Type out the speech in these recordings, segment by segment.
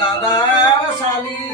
দাদার শালি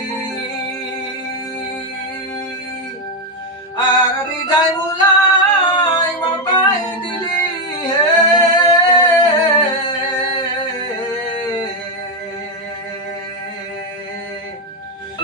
আর হৃদয় বুলাই মাথায় দিলি হে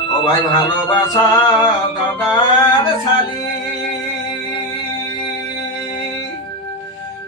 ও ভাই ভালোবাসা দাদার শালি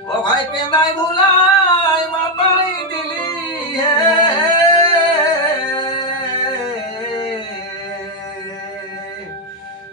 ও ভাই পেনাই ভুলাই মাথায় দিলি হে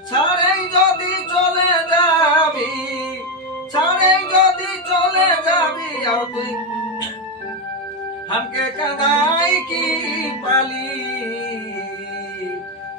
ছাড়েই যদি চলে যাবি ছাড়েই যদি চলে যাবি আর তুই हमके কাদাই কি পালি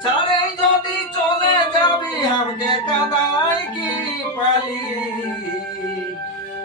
ছাড়েই যদি চলে যাবি हमके কাদাই কি পালি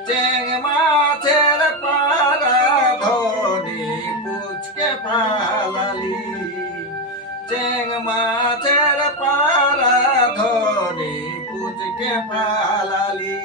চেং মাছের পারা ধনি পুচকে পালালি চেং মাছের পারা ধনি পুচকে পালালি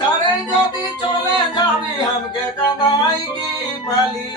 ছাড়েই যদি চলে যাবি हमके কাদাই কি পালি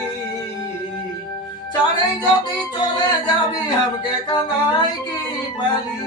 ছাড়েই যদি চলে যাবি हमके কাদাই কি পালি